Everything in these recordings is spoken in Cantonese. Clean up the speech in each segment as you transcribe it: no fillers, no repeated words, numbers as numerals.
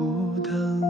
孤燈，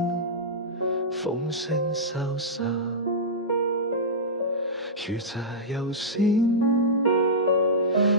風聲蕭瑟，如這有線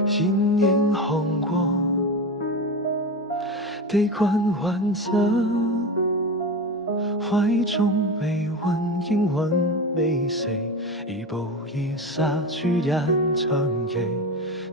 顯影看過，地困患者，懷中未溫應允未死，而步已殺出一場役，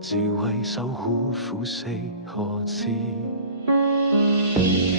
只為守護苦死何止？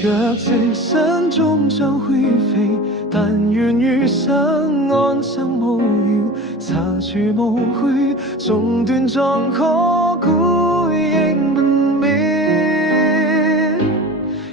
若這生終將灰飛，但願餘生安生無虞，擦住無悔，縱斷狀可孤影不滅。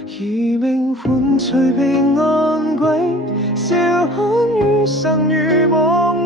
以命換取平安歸，笑看餘生如夢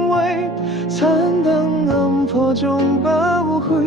寐，殘燈暗火中不悔，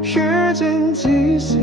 如今只是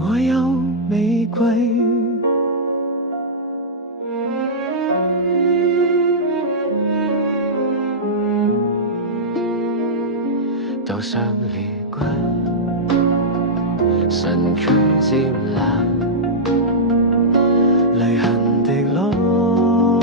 我有玫瑰。道上離骨，身軀漸冷，淚痕滴落，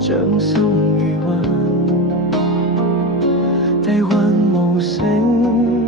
掌心餘溫，低溫無聲，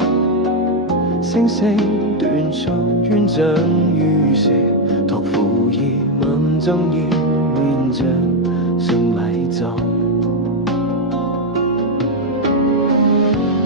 星星斷續冤掌於蛇，託付意問爭議面着生埋葬。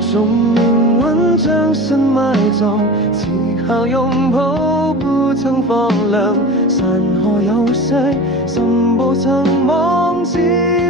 縱命運將身埋葬，此刻擁抱不曾放亮，山河有勢，心不曾忘，只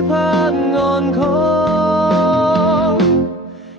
盼安康。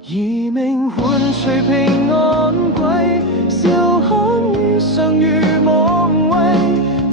以命換取平安歸，笑看餘生如夢寐，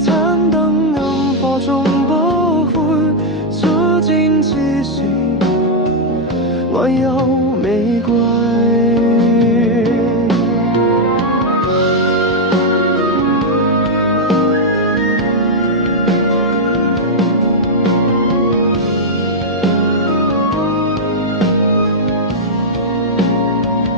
殘燈暗火中不悔，初見之時我有玫瑰。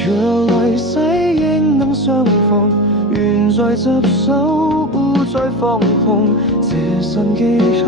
若來世應能相逢，願再執手，不再放空，這身寄去，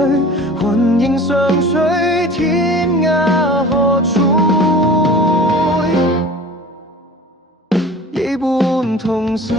魂影相隨，天涯何處？一般同逝，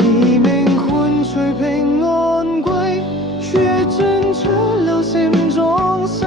以命換取平安歸，如盡出了心中逝，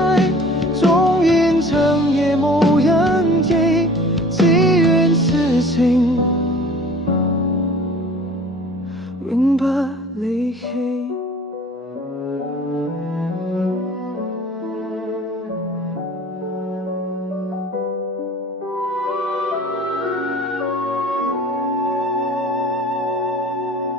縱然長夜無人記，只願此情永不離棄。